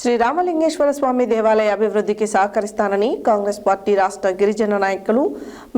శ్రీ రామలింగేశ్వర స్వామి దేవాలయ అభివృద్ధికి సహకరిస్తానని కాంగ్రెస్ పార్టీ రాష్ట్ర గిరిజన నాయకులు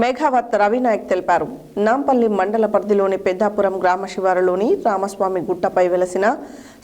మేఘావత్ రవినాయక్ తెలిపారు. నాంపల్లి మండల పరిధిలోని పెద్దాపురం గ్రామ శివారులోని రామస్వామి గుట్టపై వెలసిన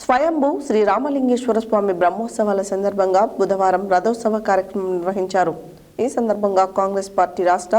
స్వయంభూ శ్రీ రామలింగేశ్వర స్వామి బ్రహ్మోత్సవాల సందర్భంగా బుధవారం రథోత్సవ కార్యక్రమం నిర్వహించారు. ఈ సందర్భంగా కాంగ్రెస్ పార్టీ రాష్ట్ర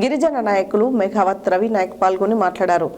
గిరిజన నాయకులు మేఘావత్ రవినాయక్ పాల్గొని మాట్లాడారు.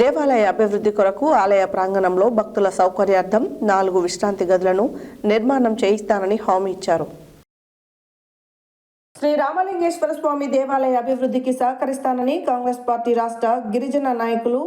దేవాలయ అభివృద్ధి కొరకు ఆలయ ప్రాంగణంలో భక్తుల సౌకర్యార్థం 4 విశ్రాంతి గదులను నిర్మాణం చేయిస్తానని హామీ ఇచ్చారు. శ్రీ రామలింగేశ్వర స్వామి దేవాలయ అభివృద్ధికి సహకరిస్తానని కాంగ్రెస్ పార్టీ రాష్ట్ర గిరిజన నాయకులు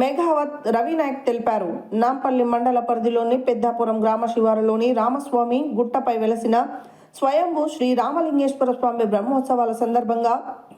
మేఘావత్ రవినాయక్ తెలిపారు. నాంపల్లి మండల పరిధిలోని పెద్దాపురం గ్రామ శివారులోని రామస్వామి గుట్టపై వెలసిన స్వయంభూ శ్రీ రామలింగేశ్వర స్వామి బ్రహ్మోత్సవాల సందర్భంగా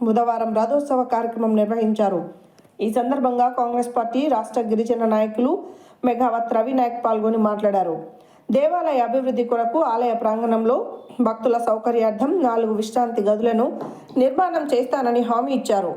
బుధవారం రథోత్సవ కార్యక్రమం నిర్వహించారు. ఈ సందర్భంగా కాంగ్రెస్ పార్టీ రాష్ట్ర గిరిజన నాయకులు మేఘావత్ రవినాయక్ పాల్గొని మాట్లాడారు. దేవాలయ అభివృద్ధి కొరకు ఆలయ ప్రాంగణంలో భక్తుల సౌకర్యార్థం 4 విశ్రాంతి గదులను నిర్మాణం చేస్తానని హామీ ఇచ్చారు.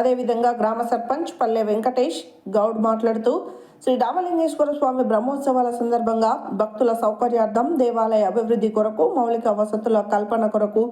అదేవిధంగా గ్రామ సర్పంచ్ పల్లె వెంకటేష్ గౌడ్ మాట్లాడుతూ శ్రీ రామలింగేశ్వర స్వామి బ్రహ్మోత్సవాల సందర్భంగా భక్తుల సౌకర్యార్థం దేవాలయ అభివృద్ధి కొరకు మౌలిక వసతుల కల్పన కొరకు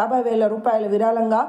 50,000 రూపాయల విరాళంగా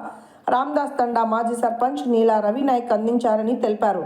రామదాస్ తండా మాజీ సర్పంచ్ నీలా రవినాయక్ అందించారని తెలిపారు.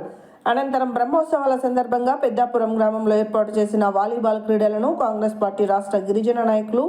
అనంతరం బ్రహ్మోత్సవాల సందర్భంగా పెద్దాపురం గ్రామంలో ఏర్పాటు చేసిన వాలీబాల్ క్రీడలను కాంగ్రెస్ పార్టీ రాష్ట్ర గిరిజన నాయకులు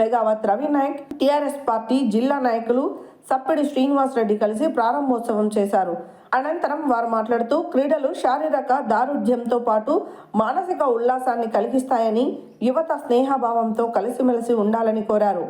మేఘావత్ రవినాయక్, టీఆర్ఎస్ పార్టీ జిల్లా నాయకులు సప్పిడి శ్రీనివాస్ రెడ్డి కలిసి ప్రారంభోత్సవం చేశారు. అనంతరం వారు మాట్లాడుతూ క్రీడలు శారీరక దారుఢ్యంతో పాటు మానసిక ఉల్లాసాన్ని కలిగిస్తాయని, యువత స్నేహభావంతో కలిసిమెలిసి ఉండాలని కోరారు.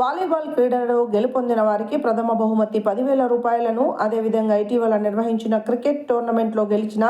వాలీబాల్ క్రీడలలో గెలుపొందిన వారికి ప్రథమ బహుమతి 10,000 రూపాయలను, అదేవిధంగా ఇటీవల నిర్వహించిన క్రికెట్ టోర్నమెంట్లో గెలిచిన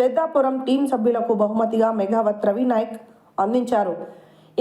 పెద్దాపురం టీం సభ్యులకు బహుమతిగా మేఘావత్ రవినాయక్ అందించారు.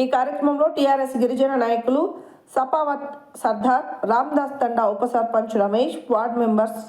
ఈ కార్యక్రమంలో టీఆర్ఎస్ గిరిజన నాయకులు సపావత్ సర్దార్, రామదాస్ తండా ఉప సర్పంచ్ రమేష్, వార్డ్ మెంబర్స్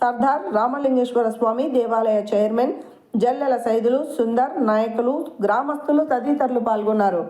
సర్దార్, రామలింగేశ్వర స్వామి దేవాలయ చైర్మన్ జల్లెల సైదులు, సుందర్, నాయకులు, గ్రామస్తులు తదితరులు పాల్గొన్నారు.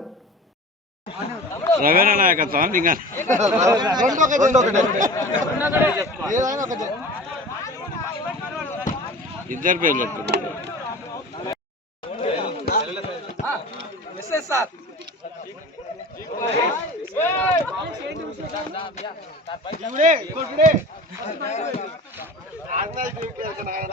ఇద్దరు పేర్లు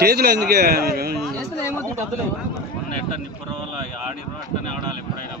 చేతులు ఎందుకే నిప్పురవల ఆడిరో అట్లనే ఆడాలి. ఎప్పుడైనా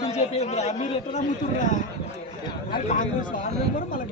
బీజేపీ మీరు ఎట్లా నమ్ముతున్నా కాంగ్రెస్ మళ్ళీ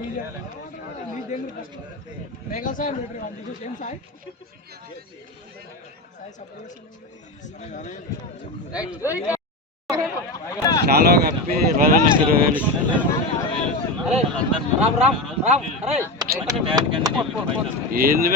చాలా కప్పి ఏంది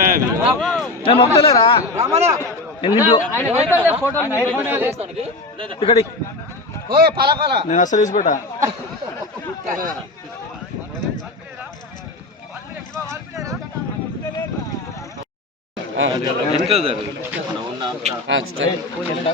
ఇక్కడి నేను అసలు తీసిపెట్టా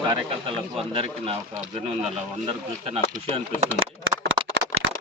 కార్యకర్తలకు అందరికీ నా ఒక అభినందనలు. అందరు చూస్తే నాకు ఖుషి అనిపిస్తుంది.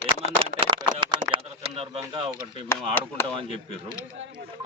ఏమందంటే పెద్దాపురం జాతర సందర్భంగా ఒకటి మేము ఆడుకుంటామని చెప్పారు.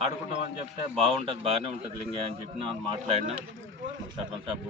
ఆడుకుంటామని చెప్తే బాగుంటుంది, బాగానే ఉంటుంది లింగే అని చెప్పి నేను మాట్లాడినా. సర్పంచ్ సాబ్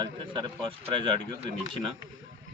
అయితే సరే ఫస్ట్ ప్రైజ్ అడిగి దీన్ని ఇచ్చిన.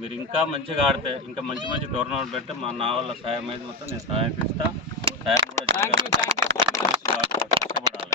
మీరు ఇంకా మంచిగా ఆడితే ఇంకా మంచి మంచి టోర్నమెంట్ పెడితే నా వల్ల సాయం అయితే మొత్తం నేను సాయం ఇస్తా. సాయం కూడా కష్టపడాలి.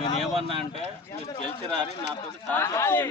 నేనేమన్నా అంటే మీరు గెలిచిరాని నాతో సహాయం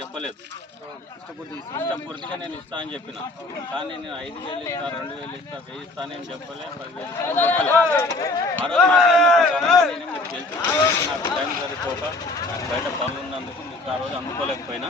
చెప్పలేదు. చెప్పలేదు. ఇష్టపూర్తిగా నేను ఇస్తా అని చెప్పిన, కానీ నేను 5,000 ఇస్తా, 2,000 ఇస్తా, 1,000 ఇస్తానేం చెప్పలే, 10,000 ఇస్తా అని చెప్పలే. ఆ రోజు మాట్లాడిన ప్రకారం మీరు గెలిచి నాకు టైం సరిపోక నాకు బయట పనులు ఉన్నందుకు మీకు ఆ రోజు అందుకోలేకపోయినా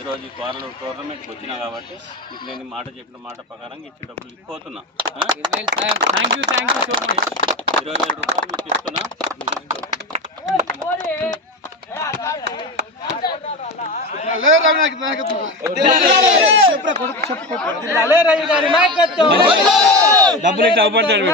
ఈరోజు ఈ టోర్నమెంట్కి వచ్చినా కాబట్టి మీకు నేను మాట చెప్పిన మాట ప్రకారం ఇచ్చి డబ్బులు ఇచ్చిపోతున్నా. 20,000 రూపాయలు మీకు ఇస్తున్నా. డబ్బులు ఇట్లా అవపడతాడు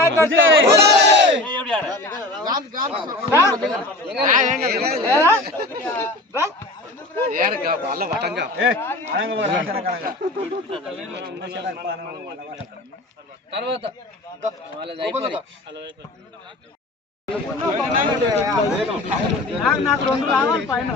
నాకు 2 రావాలి పైన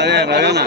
అదే రవేనా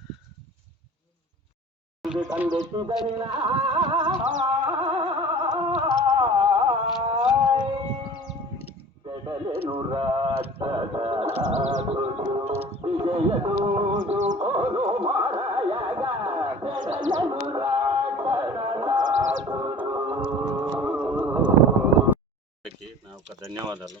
నా ఒక ధన్యవాదాలు.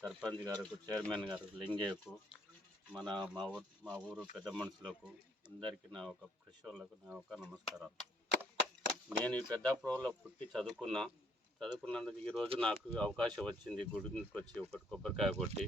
సర్పంచ్ గారికి, చైర్మన్ గారు, లింగయ్యకు, మా ఊరు పెద్ద మనుషులకు అందరికీ నా ఒక కృషిలకు నా ఒక నమస్కారాలు. నేను ఈ పెద్దాపురంలో పుట్టి చదువుకున్నందుకు ఈరోజు నాకు అవకాశం వచ్చింది. గుడి మీదకి వచ్చి ఒకటి కొబ్బరికాయ కొట్టి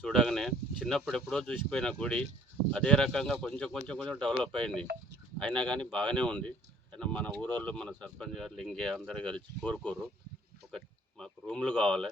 చూడగానే చిన్నప్పుడు ఎప్పుడో చూసిపోయిన గుడి అదే రకంగా కొంచెం డెవలప్ అయింది. అయినా కానీ బాగానే ఉంది. అయినా మన ఊరోళ్ళు, మన సర్పంచ్ గారు, లింగయ్య అందరూ కలిసి కోరుకోరు మాకు రూములు కావాలి,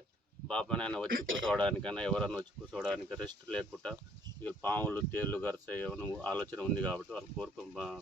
బాబానైనా వచ్చి కూర్చోవడానికైనా ఎవరైనా వచ్చి కూర్చోవడానికి రెస్ట్ లేకుండా ఇక పాములు, తేళ్ళు గరిసే ఏమైనా ఆలోచన ఉంది కాబట్టి వాళ్ళు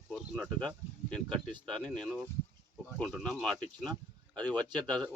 కోరుకున్నట్టుగా నేను కట్టిస్తానని నేను ఒప్పుకుంటున్నా, మాట ఇచ్చిన. అది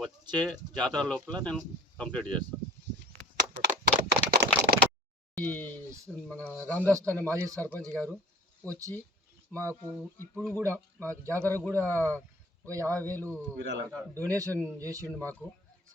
వచ్చే జాతర లోపల నేను కంప్లీట్ చేస్తాను. ఈ మన రామదాస్ అనే మాజీ సర్పంచ్ గారు వచ్చి మాకు ఇప్పుడు కూడా మాకు జాతర కూడా ఒక 50,000 డొనేషన్ చేసిండు, మాకు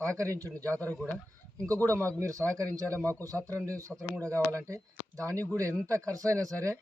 సహకరించిండు జాతర కూడా. ఇంకా కూడా మాకు మీరు సహకరించాలి, మాకు సత్రం కూడా కావాలంటే దానికి కూడా ఎంత ఖర్చు అయినా సరే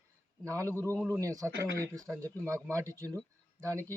4 రూములు నేను సత్రం వేపిస్తాను అని చెప్పి మాకు మాట ఇచ్చిండు. దానికి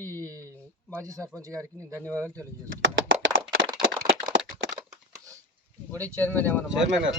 మాజీ సర్పంచ్ గారికి నేను ధన్యవాదాలు తెలియజేస్తున్నాను. గుడి చైర్మన్ ఏమన్నా